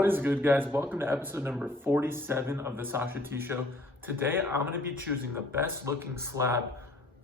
What is good, guys? Welcome to episode number 47 of the Sasha T Show. Today, I'm going to be choosing the best looking slab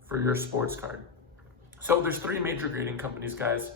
for your sports card. So there's three major grading companies, guys.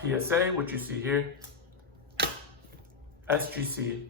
PSA, which you see here, SGC,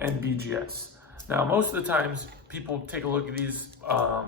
and BGS. Now, most of the times, people take a look at these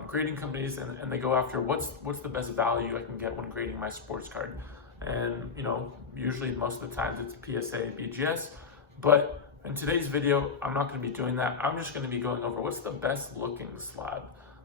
grading companies and they go after what's the best value I can get when grading my sports card. And usually most of the times it's PSA, BGS. But in today's video, I'm not going to be doing that. I'm just going to be going over what's the best looking slab.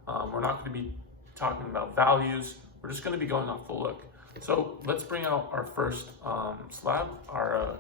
We're not going to be talking about values. We're just going to be going off the look. So let's bring out our first slab, our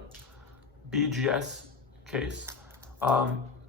BGS case.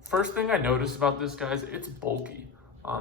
First thing I noticed about this, guys, it's bulky.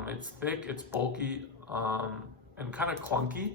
It's thick, it's bulky, and kind of clunky.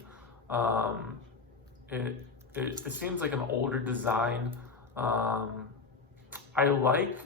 It seems like an older design. I like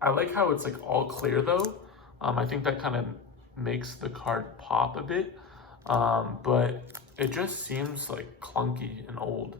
how it's like all clear though. I think that kind of makes the card pop a bit, but it just seems like clunky and old.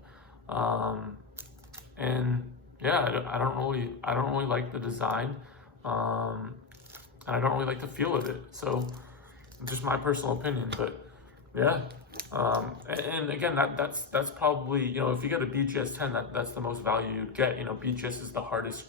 And yeah, I don't really like the design, and I don't really like the feel of it. So just my personal opinion, but yeah. And again, that's probably, if you get a BGS 10, that's the most value you'd get. BGS is the hardest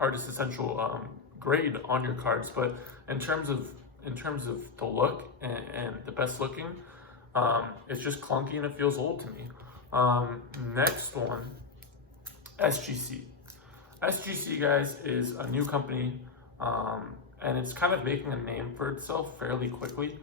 essential grade on your cards. But in terms of the look and the best looking, it's just clunky and it feels old to me. Next one, SGC. SGC, guys, is a new company, and it's kind of making a name for itself fairly quickly.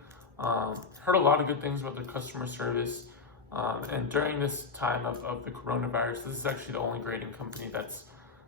Heard a lot of good things about their customer service, and during this time of the coronavirus, this is actually the only grading company that's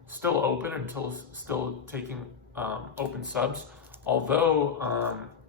still open until still taking open subs. Although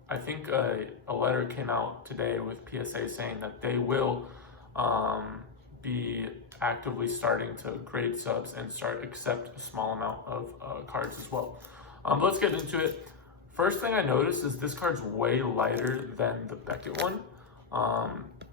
I think a letter came out today with PSA saying that they will be actively starting to grade subs and accept a small amount of cards as well. But let's get into it. First thing I noticed is this card's way lighter than the Beckett one,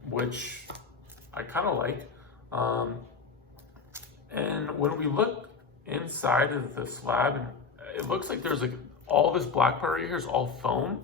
which I kind of like. And when we look inside of the slab, it looks like there's like all this black part right here is all foam,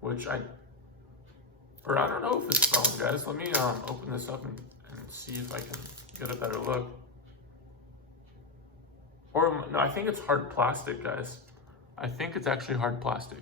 which I don't know if it's foam, guys. Let me open this up and see if I can get a better look. Or no, I think it's hard plastic, guys. I think it's actually hard plastic.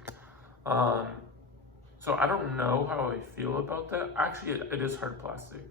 So I don't know how I feel about that. Actually, it is hard plastic.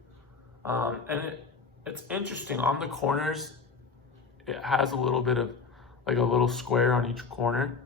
And it's interesting. On the corners, it has a little bit of like a little square on each corner,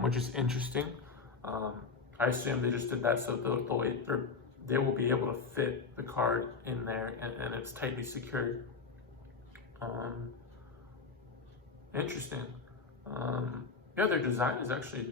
which is interesting. I assume they just did that so they will be able to fit the card in there and it's tightly secured. Interesting. Yeah, their design is actually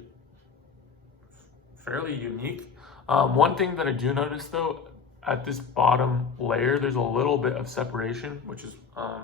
fairly unique. One thing that I do notice though, at this bottom layer, there's a little bit of separation, which is, I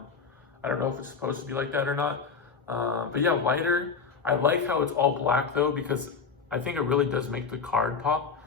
don't know if it's supposed to be like that or not. But yeah, lighter. I like how it's all black though, because I think it really does make the card pop.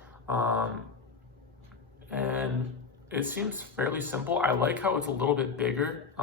And it seems fairly simple. I like how it's a little bit bigger,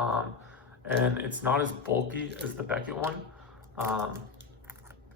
and it's not as bulky as the Beckett one.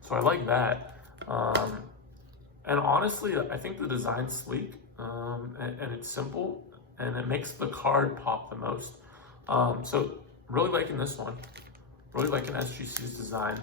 So I like that. And honestly, I think the design's sleek, and it's simple, and it makes the card pop the most. So really liking this one. Really liking SGC's design.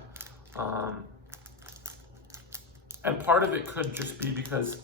And part of it could just be because,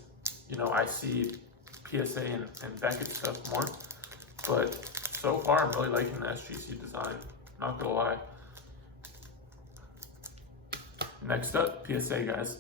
I see PSA and Beckett stuff more. But so far, I'm really liking the SGC design. Not gonna lie. Next up, PSA, guys.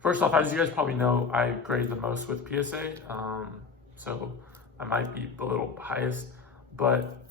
First off, as you guys probably know, I grade the most with PSA, so I might be a little biased, but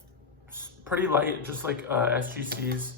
pretty light, just like SGC's.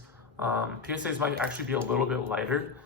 PSA's might actually be a little bit lighter,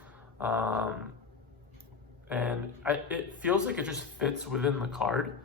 and it feels like it just fits within the card.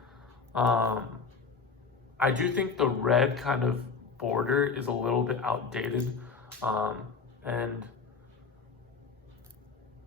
I do think the red kind of border is a little bit outdated. And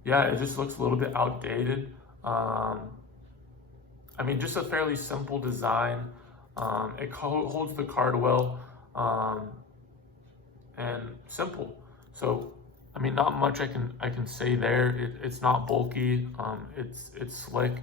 yeah, it just looks a little bit outdated. I mean, just a fairly simple design. It holds the card well, and simple. So, I mean, not much I can say there. It's not bulky. It's slick,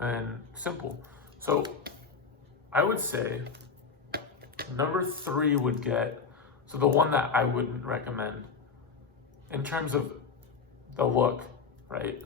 and simple. So, I would say number 3 would get, so the one that I wouldn't recommend in terms of the look, right?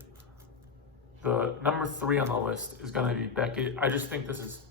The number 3 on the list is going to be Beckett. I just think this is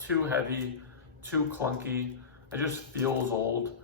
too heavy, too clunky. It just feels old.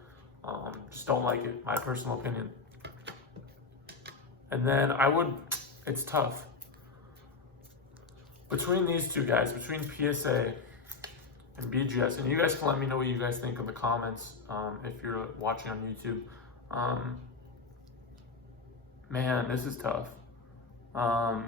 Just don't like it, my personal opinion. And then it's tough. Between these two guys, between PSA and BGS, and you guys can let me know what you guys think in the comments if you're watching on YouTube. Man, this is tough. I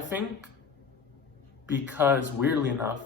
think weirdly enough,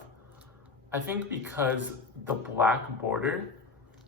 because the black border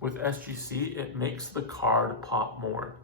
with SGC, it makes the card pop more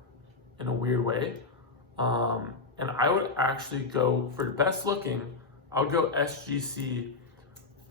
in a weird way. And I would actually go, for best looking, I would go SGC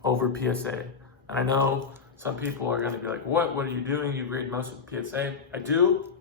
over PSA. And I know some people are going to be like, what are you doing? You grade most with PSA. I do,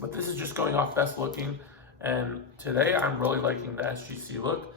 but this is just going off best looking. And today I'm really liking the SGC look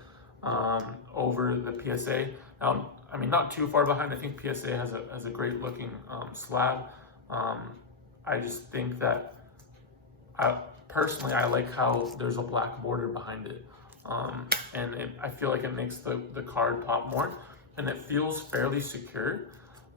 over the PSA. Now, I mean, not too far behind. I think PSA has a great looking slab. I just think that personally, I like how there's a black border behind it. And I feel like it makes the card pop more, and it feels fairly secure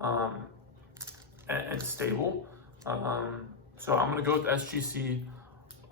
and stable. So I'm gonna go with SGC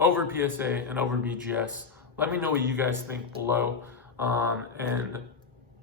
over PSA and over BGS. Let me know what you guys think below.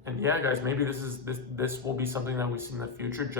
And yeah, guys, maybe this will be something that we see in the future,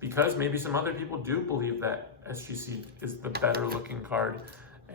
because maybe some other people do believe that SGC is the better looking card,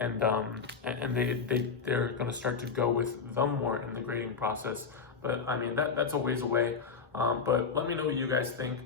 and they're going to start to go with them more in the grading process. But I mean, that's a ways away. But let me know what you guys think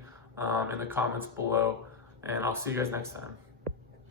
in the comments below, and I'll see you guys next time.